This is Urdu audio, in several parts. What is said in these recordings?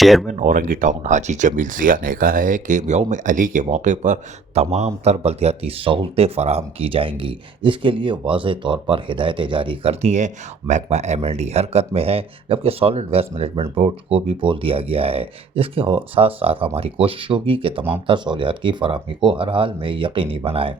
چیئرمین اورنگی ٹاؤن حاجی جمیل ضیاء نے کہا ہے کہ یوم علی کے موقع پر تمام تر بلدیاتی سہولتیں فراہم کی جائیں گی۔ اس کے لیے واضح طور پر ہدایتیں جاری کر دی ہیں۔ محکمہ ایم ایل ڈی حرکت میں ہے، جبکہ سالڈ ویسٹ مینجمنٹ بورڈ کو بھی بول دیا گیا ہے۔ اس کے ساتھ ساتھ ہماری کوشش ہوگی کہ تمام تر سہولیات کی فراہمی کو ہر حال میں یقینی بنائیں۔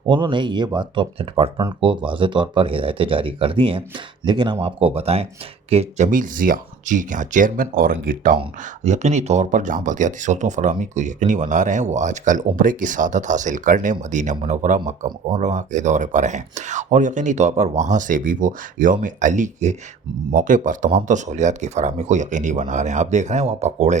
انہوں نے یہ بات تو اپنے ڈپارٹمنٹ کو واضح طور پر ہدایتیں جاری کر دی ہیں، لیکن ہم آپ کو بتائیں کہ جمیل ضیاء جی ہاں چیئرمین اورنگی ٹاؤن یقینی طور پر جہاں بلدیاتی سہولتوں فراہمی کو یقینی بنا رہے ہیں، وہ آج کل عمرے کی سعادت حاصل کرنے مدینہ منورہ مکہ مکرمہ کے دورے پر ہیں، اور یقینی طور پر وہاں سے بھی وہ یوم علی کے موقع پر تمام تر سہولیات کی فراہمی کو یقینی بنا رہے ہیں۔ آپ دیکھ رہے ہیں وہاں پکوڑے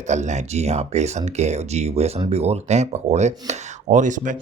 تل رہے ہیں، جی ہاں بیسن بھی بولتے ہیں پکوڑے، اور اس میں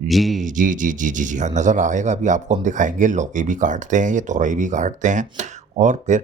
جی ہاں نظر آئے گا، ابھی آپ کو ہم دکھائیں گے۔ لوکی بھی کاٹتے ہیں، یہ تورئی بھی کاٹتے ہیں، اور پھر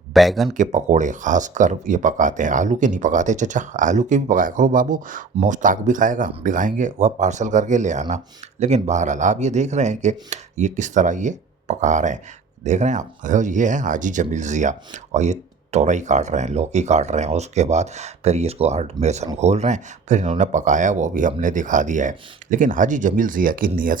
بیگن کے پکوڑے خاص کر یہ پکاتے ہیں۔ آلو کے نہیں پکاتے چچا، آلو کے بھی پکایا کرو بابو، مشتاق بھی کھائے گا، ہم بھی کھائیں گے، وہ پارسل کر کے لے آنا۔ لیکن بہرحال آپ یہ دیکھ رہے ہیں کہ یہ کس طرح یہ پکا رہے ہیں، دیکھ رہے ہیں آپ، یہ ہے حاجی جمیل ضیاء، اور یہ تورئی کاٹ رہے ہیں، لوکی کاٹ رہے ہیں، اور اس کے بعد پھر یہ اس کو بیسن گھول رہے ہیں، پھر انہوں نے پکایا، وہ بھی ہم نے دکھا دیا ہے۔ لیکن حاجی جمیل ضیاء کی نیت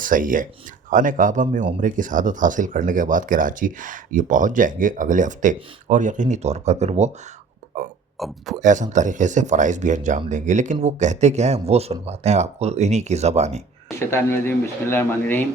صحیح ہے۔ خانہ کعبہ میں عمرے کی سعادت حاصل کرنے کے بعد کراچی یہ پہنچ جائیں گے اگلے ہفتے، اور یقینی طور پر پھر وہ ایسا طریقے سے فرائض بھی انجام دیں گے۔ لیکن وہ کہتے کیا ہیں وہ سنواتے ہیں آپ کو انہی کی زبانی۔ شیطان الرجیم، بسم اللہ الرحمن الرحیم۔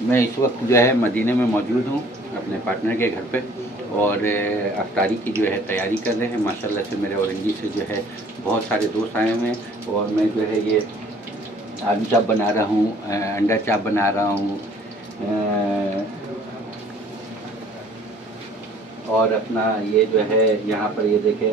میں اس وقت جو ہے مدینہ میں موجود ہوں اپنے پارٹنر کے گھر پہ، اور افطاری کی جو ہے تیاری کر رہے ہیں۔ ماشاءاللہ سے میرے اورنگی سے جو ہے بہت سارے دوست آئے ہوئے ہیں، اور میں جو ہے یہ آلو چاپ بنا رہا ہوں، انڈا چاپ بنا رہا ہوں، اور اپنا یہ جو ہے یہاں پر یہ دیکھیں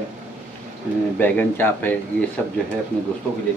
بیگن چاپ ہے، یہ سب جو ہے اپنے دوستوں کے لیے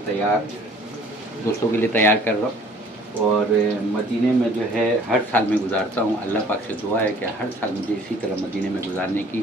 تیار کر رہا ہوں۔ اور مدینے میں جو ہے ہر سال میں گزارتا ہوں، اللہ پاک سے دعا ہے کہ ہر سال مجھے اسی طرح مدینے میں گزارنے کی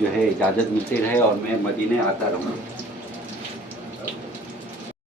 جو ہے اجازت ملتی رہے، اور میں مدینے آتا رہوں۔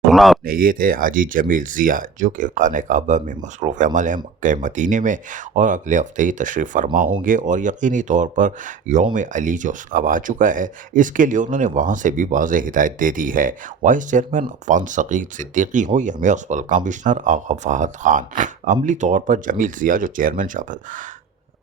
سنا آپ نے، یہ تھے حاجی جمیل ضیاء، جو کہ خانہ کعبہ میں مصروف عمل ہیں مکہ مدینے میں، اور اگلے ہفتے ہی تشریف فرما ہوں گے۔ اور یقینی طور پر یوم علی جو اب آ چکا ہے، اس کے لیے انہوں نے وہاں سے بھی واضح ہدایت دے دی ہے۔ وائس چیئرمین عفان ثقیل صدیقی ہو یا میونسپل کمشنر آغا فہد خان، عملی طور پر جمیل ضیاء جو چیئرمین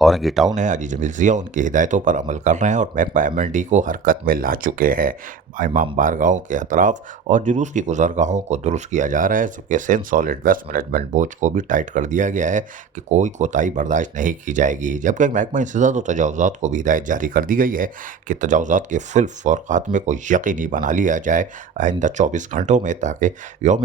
اورنگی ٹاؤن ہے، حاجی جمیل ضیاء ان کی ہدایتوں پر عمل کر رہے ہیں، اور محکمہ ایم ایل ڈی کو حرکت میں لا چکے ہیں۔ امام بارگاہوں کے اطراف اور جلوس کی گزرگاہوں کو درست کیا جا رہا ہے، جبکہ Sindh solid waste management board کو بھی ٹائٹ کر دیا گیا ہے کہ کوئی کوتاہی برداشت نہیں کی جائے گی، جبکہ محکمہ انسداد و تجاوزات کو بھی ہدایت جاری کر دی گئی ہے کہ تجاوزات کے فلف اور خاتمے کو یقینی بنا لیا جائے آئندہ 24 گھنٹوں میں، تاکہ یوم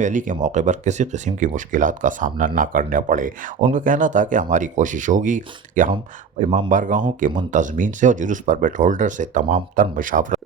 علی کے موقع پر کسی قسم کی مشکلات کا سامنا نہ کرنا پڑے۔ ان کا کہنا تھا کہ ہماری کوشش ہوگی کہ ہم امام بارگاہوں کے منتظمین سے اور جلوس پرمٹ ہولڈر سے تمام تر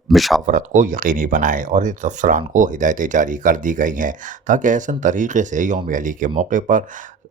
مشاورت کو یقینی بنائیں، اور ان افسران کو ہدایتیں جاری کر دی گئی ہیں تاکہ ایسن طریقے سے یوم علی کے موقع پر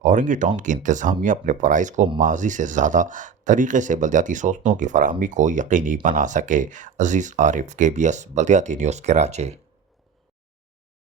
اورنگی ٹاؤن کی انتظامیہ اپنے فرائض کو ماضی سے زیادہ طریقے سے بلدیاتی سہولتوں کی فراہمی کو یقینی بنا سکے۔ عزیز عارف، KBS بلدیاتی نیوز، کراچی۔